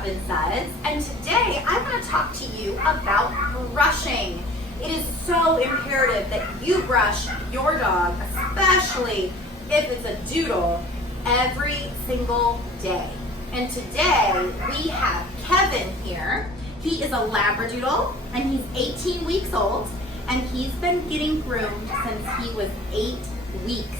Kevin says, and today I'm going to talk to you about brushing. It is so imperative that you brush your dog, especially if it's a Doodle, every single day. And today we have Kevin here. He is a Labradoodle and he's 18 weeks old, and he's been getting groomed since he was 8 weeks.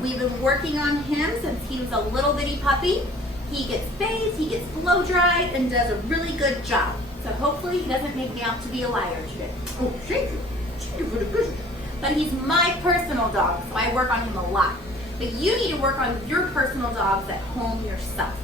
We've been working on him since he was a little bitty puppy. He gets bathed, he gets blow dried, and does a really good job. So hopefully he doesn't make me out to be a liar today. Oh, thank you. Thank you for the visit. But he's my personal dog, so I work on him a lot. But you need to work on your personal dogs at home yourself.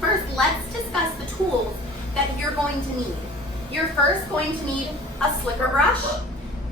First, let's discuss the tools that you're going to need. You're first going to need a slicker brush.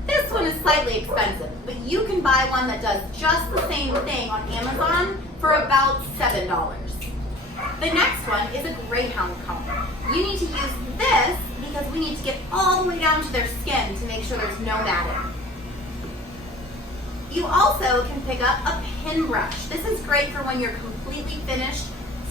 This one is slightly expensive, but you can buy one that does just the same thing on Amazon for about $7. The next one is a greyhound comb. You need to use this because we need to get all the way down to their skin to make sure there's no matting. You also can pick up a pin brush. This is great for when you're completely finished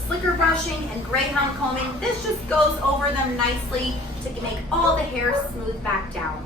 slicker brushing and greyhound combing. This just goes over them nicely to make all the hair smooth back down.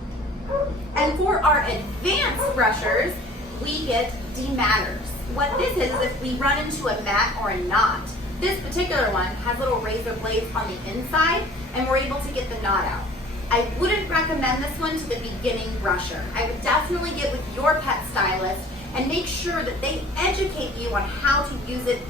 And for our advanced brushers, we get dematters. What this is if we run into a mat or a knot. This particular one has little razor blades on the inside, and we're able to get the knot out. I wouldn't recommend this one to the beginning brusher. I would definitely get with your pet stylist and make sure that they educate you on how to use it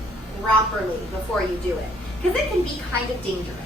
properly before you do it, because it can be kind of dangerous.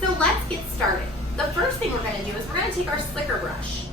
So let's get started. The first thing we're going to do is we're going to take our slicker brush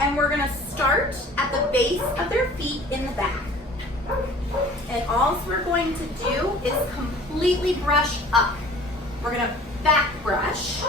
and we're going to start at the base of their feet in the back. And all we're going to do is completely brush up. We're going to back brush.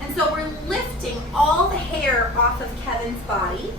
And so we're lifting all the hair off of Kevin's body,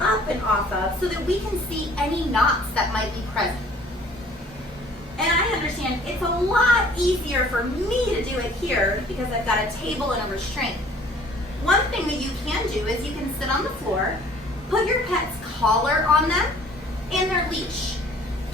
up and off of, so that we can see any knots that might be present. And I understand it's a lot easier for me to do it here because I've got a table and a restraint. One thing that you can do is you can sit on the floor, put your pet's collar on them and their leash.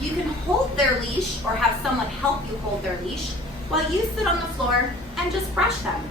You can hold their leash or have someone help you hold their leash while you sit on the floor and just brush them.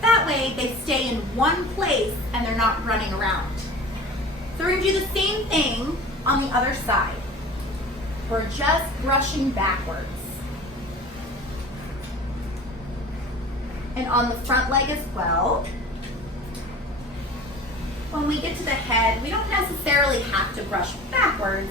That way they stay in one place and they're not running around. So we're going to do the same thing on the other side. We're just brushing backwards. And on the front leg as well. When we get to the head, we don't necessarily have to brush backwards,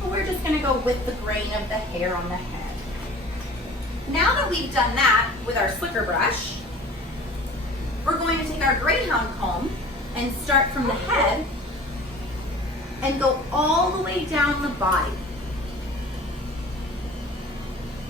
but we're just going to go with the grain of the hair on the head. Now that we've done that with our slicker brush, we're going to take our greyhound comb and start from the head and go all the way down the body.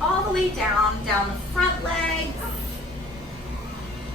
All the way down the front legs.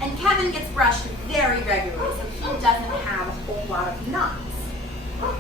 And Kevin gets brushed very regularly, so he doesn't have a whole lot of knots.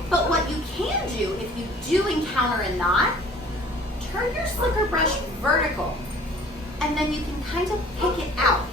But what you can do if you do encounter a knot, turn your slicker brush vertical, and then you can kind of pick it out.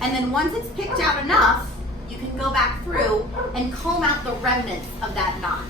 And then once it's picked out enough, you can go back through and comb out the remnants of that knot.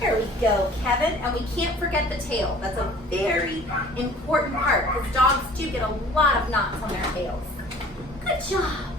There we go, Kevin. And we can't forget the tail. That's a very important part because dogs do get a lot of knots on their tails. Good job.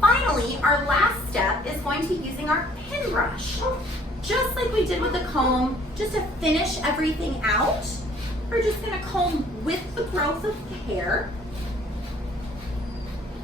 Finally, our last step is going to be using our pin brush. Just like we did with the comb, just to finish everything out, we're just going to comb with the growth of the hair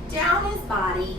down his body.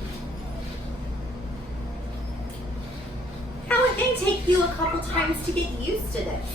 Now it may take you a couple times to get used to this,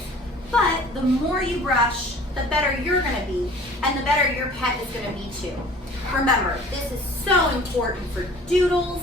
but the more you brush, the better you're going to be, and the better your pet is going to be too. Remember, this is so important for Doodles,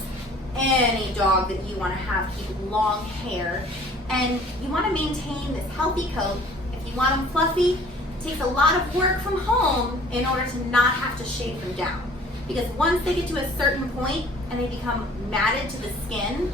any dog that you want to have keep long hair, and you want to maintain this healthy coat. If you want them fluffy, it takes a lot of work from home in order to not have to shave them down. Because once they get to a certain point and they become matted to the skin,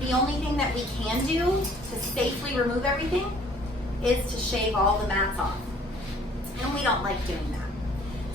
the only thing that we can do to safely remove everything is to shave all the mats off. And we don't like doing that.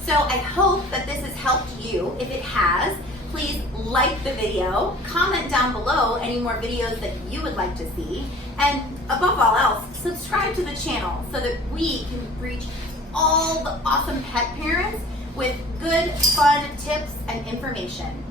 So I hope that this has helped you. If it has, Please like the video, comment down below any more videos that you would like to see, and above all else, subscribe to the channel so that we can reach all the awesome pet parents with good, fun tips and information.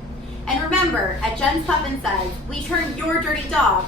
And remember, at Jenn's Pup Insides, we turn your dirty dog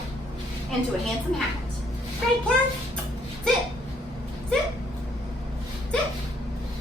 into a handsome habit. Right, Ken? Sit. Sit. Sit.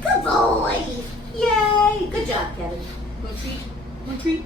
Good boy. Yay. Good job, Kevin. Want a treat? Want a treat?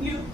You.